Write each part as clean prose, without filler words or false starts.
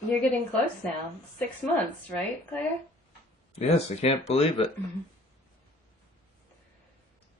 You're getting close now. 6 months, right, Claire? Yes, I can't believe it.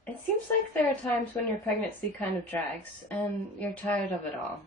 It seems like there are times when your pregnancy kind of drags, and you're tired of it all.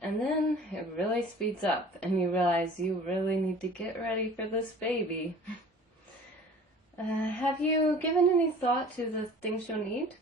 And then it really speeds up, and you realize you really need to get ready for this baby. Have you given any thought to the things you'll need?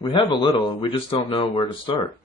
We have a little, we just don't know where to start.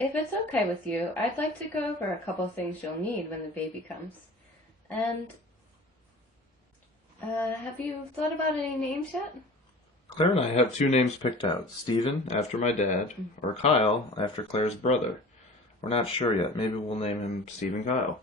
If it's okay with you, I'd like to go over a couple of things you'll need when the baby comes. And, have you thought about any names yet? Claire and I have two names picked out, Stephen, after my dad, or Kyle, after Claire's brother. We're not sure yet. Maybe we'll name him Stephen Kyle.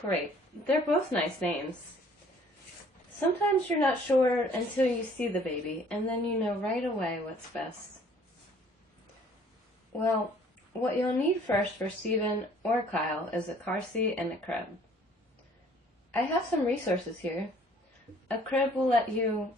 Great. They're both nice names. Sometimes you're not sure until you see the baby, and then you know right away what's best. Well, what you'll need first for Stephen or Kyle is a car seat and a crib. I have some resources here. A crib will let you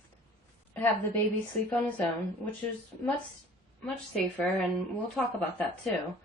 have the baby sleep on his own, which is much safer, and we'll talk about that too.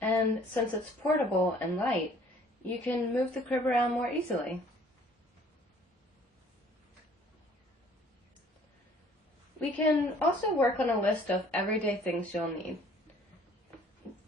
And since it's portable and light, you can move the crib around more easily. We can also work on a list of everyday things you'll need.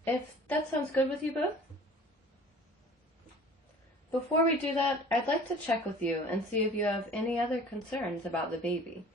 If that sounds good with you both? Before we do that, I'd like to check with you and see if you have any other concerns about the baby.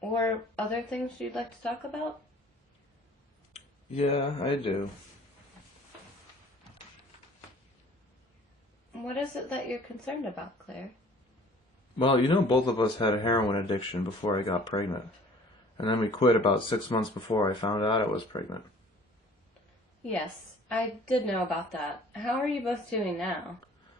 Or other things you'd like to talk about? Yeah, I do. What is it that you're concerned about, Claire? Well, both of us had a heroin addiction before I got pregnant. And then we quit about 6 months before I found out I was pregnant. Yes, I did know about that. How are you both doing now?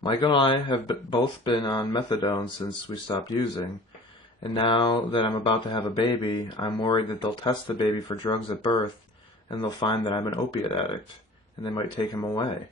Mike and I have both been on methadone since we stopped using. And now that I'm about to have a baby, I'm worried that they'll test the baby for drugs at birth and they'll find that I'm an opiate addict. And they might take him away.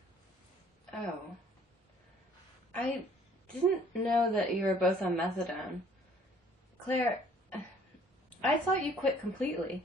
Oh. I didn't know that you were both on methadone. Claire, I thought you quit completely.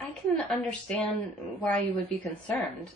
I can understand why you would be concerned.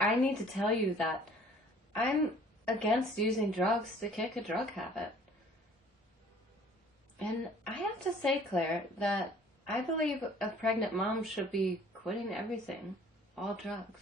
I need to tell you that I'm against using drugs to kick a drug habit. And I have to say, Claire, that I believe a pregnant mom should be quitting everything, all drugs.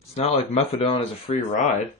It's not like methadone is a free ride.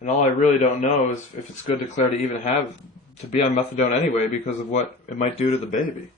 And all I really don't know is if it's good to Claire to even have to be on methadone anyway because of what it might do to the baby.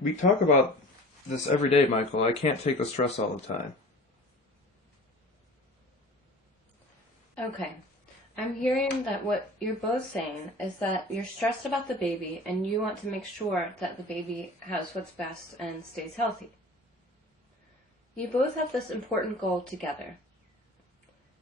We talk about this every day, Michael. I can't take the stress all the time. Okay. I'm hearing that what you're both saying is that you're stressed about the baby and you want to make sure that the baby has what's best and stays healthy. You both have this important goal together.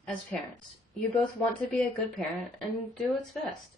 As parents, you both want to be a good parent and do what's best.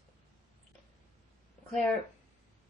Claire,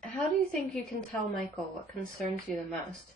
how do you think you can tell Michael what concerns you the most?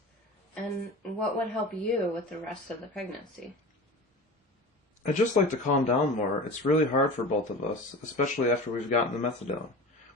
And what would help you with the rest of the pregnancy? I'd just like to calm down more. It's really hard for both of us, especially after we've gotten the methadone.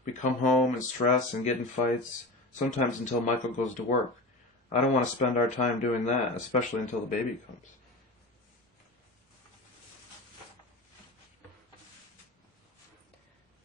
We come home and stress and get in fights, sometimes until Michael goes to work. I don't want to spend our time doing that, especially until the baby comes.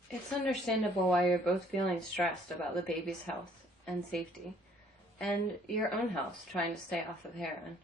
It's understandable why you're both feeling stressed about the baby's health and safety, and your own health trying to stay off of heroin.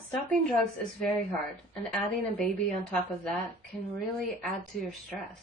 Stopping drugs is very hard, and adding a baby on top of that can really add to your stress.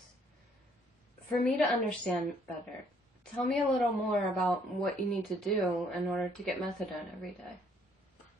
For me to understand better, tell me a little more about what you need to do in order to get methadone every day.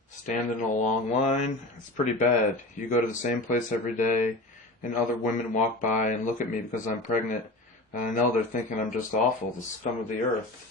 Stand in a long line. It's pretty bad. You go to the same place every day, and other women walk by and look at me because I'm pregnant, and I know they're thinking I'm just awful, the scum of the earth.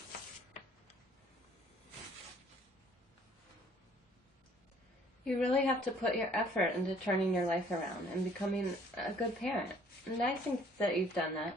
You really have to put your effort into turning your life around and becoming a good parent. And I think that you've done that.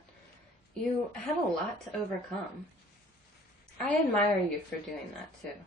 You had a lot to overcome. I admire you for doing that too.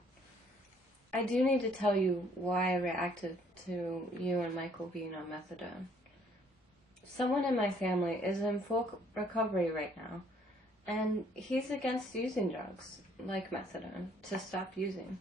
I do need to tell you why I reacted to you and Michael being on methadone. Someone in my family is in full recovery right now, and he's against using drugs, like methadone, to stop using.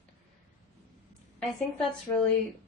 I think that's really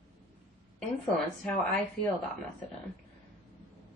influenced how I feel about methadone.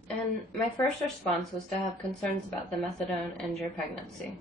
And my first response was to have concerns about the methadone and your pregnancy.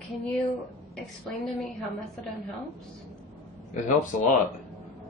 Can you explain to me how methadone helps? It helps a lot.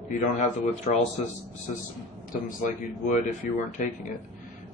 You don't have the withdrawal symptoms like you would if you weren't taking it,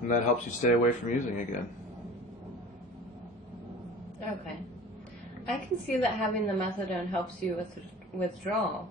and that helps you stay away from using again. Okay. I can see that having the methadone helps you with withdrawal,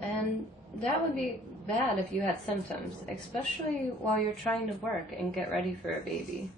and that would be bad if you had symptoms, especially while you're trying to work and get ready for a baby.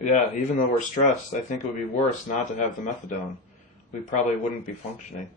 Yeah, even though we're stressed, I think it would be worse not to have the methadone. We probably wouldn't be functioning.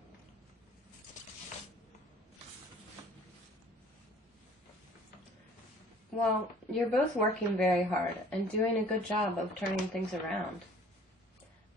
Well, you're both working very hard and doing a good job of turning things around.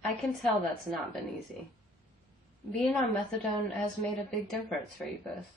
I can tell that's not been easy. Being on methadone has made a big difference for you both.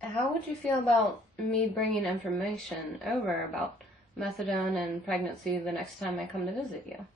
How would you feel about me bringing information over about methadone and pregnancy the next time I come to visit you?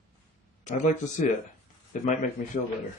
I'd like to see it. It might make me feel better.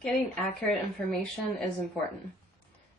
Getting accurate information is important,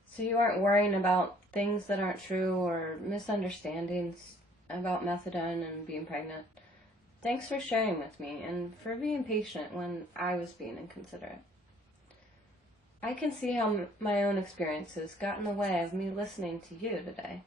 so you aren't worrying about things that aren't true or misunderstandings about methadone and being pregnant. Thanks for sharing with me and for being patient when I was being inconsiderate. I can see how my own experiences got in the way of me listening to you today.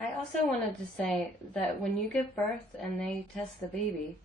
I also wanted to say that when you give birth and they test the baby,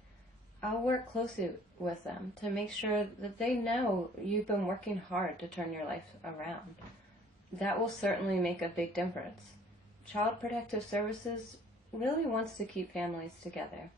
I'll work closely with them to make sure that they know you've been working hard to turn your life around. That will certainly make a big difference. Child Protective Services really wants to keep families together.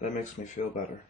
That makes me feel better.